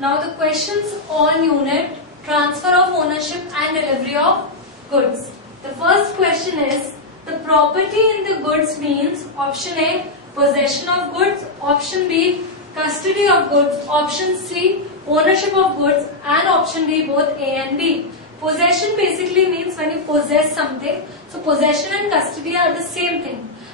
Now the questions on unit transfer of ownership and delivery of goods. The first question is, the property in the goods means option A, possession of goods, option B, custody of goods, option C, ownership of goods, and option D, both A and B. Possession basically means when you possess something. So possession and custody are the same thing.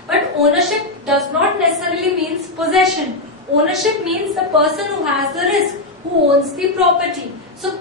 But ownership does not necessarily means possession. Ownership means the person who has the risk, who owns the property. So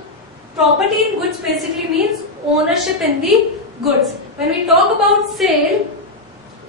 property in goods basically means ownership in the goods. When we talk about sale,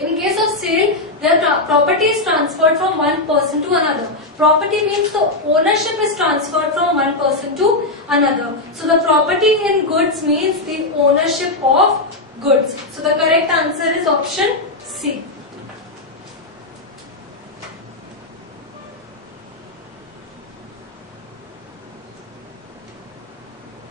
in case of sale, the property is transferred from one person to another. Property means the ownership is transferred from one person to another. So the property in goods means the ownership of goods. So the correct answer is option C.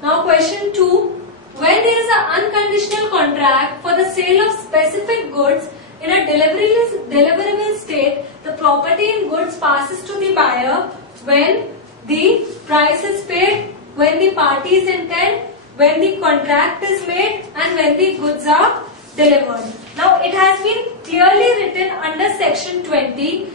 Now question 2. When there is an unconditional contract for the sale of specific goods in a deliverable state, the property in goods passes to the buyer when the price is paid, when the parties intend, when the contract is made, and when the goods are delivered. Now it has been clearly written under section 20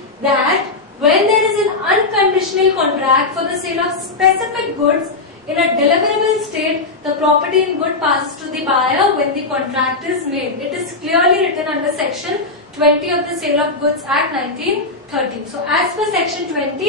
that when there is an unconditional contract for the sale of specific goods in a deliverable state, the property in good passes to the buyer when the contract is made. It is clearly written under section 20 of the Sale of Goods Act 1930. So as per section 20,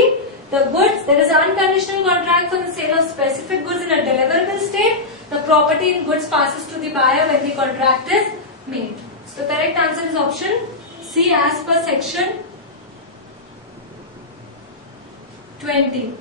the goods, there is an unconditional contract for the sale of specific goods in a deliverable state. The property in goods passes to the buyer when the contract is made. So the correct answer is option C as per section 20.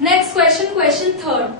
Next question, question 3rd.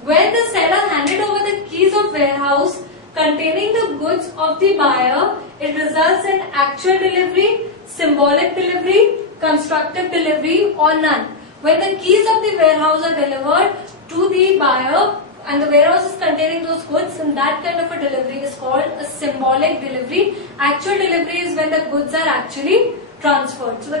When the seller handed over the keys of warehouse containing the goods of the buyer, it results in actual delivery, symbolic delivery, constructive delivery, or none. When the keys of the warehouse are delivered to the buyer and the warehouse is containing those goods, then that kind of a delivery is called a symbolic delivery. Actual delivery is when the goods are actually transferred. So the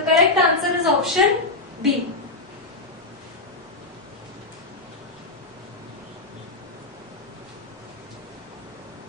correct answer is option B.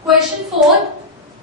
Question 4.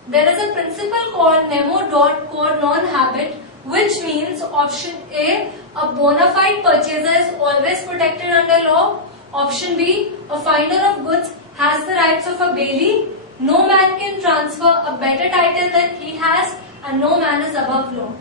There is a principle called nemo dot core non-habit, which means option A, a bona fide purchaser is always protected under law. Option B, a finder of goods has the rights of a bailee. No man can transfer a better title than he has, and no man is above law.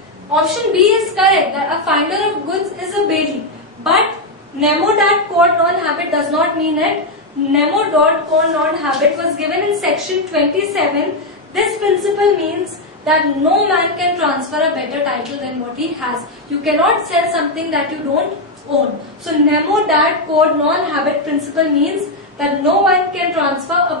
Option B is correct, that a finder of goods is a bailee. But nemo dot core non-habit does not mean it. Nemo dot core non-habit was given in section 27. This principle means that no man can transfer a better title than what he has. You cannot sell something that you don't own. So nemo dot core non-habit principle means that no one can transfer a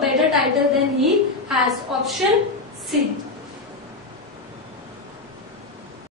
better title than he has. Option C.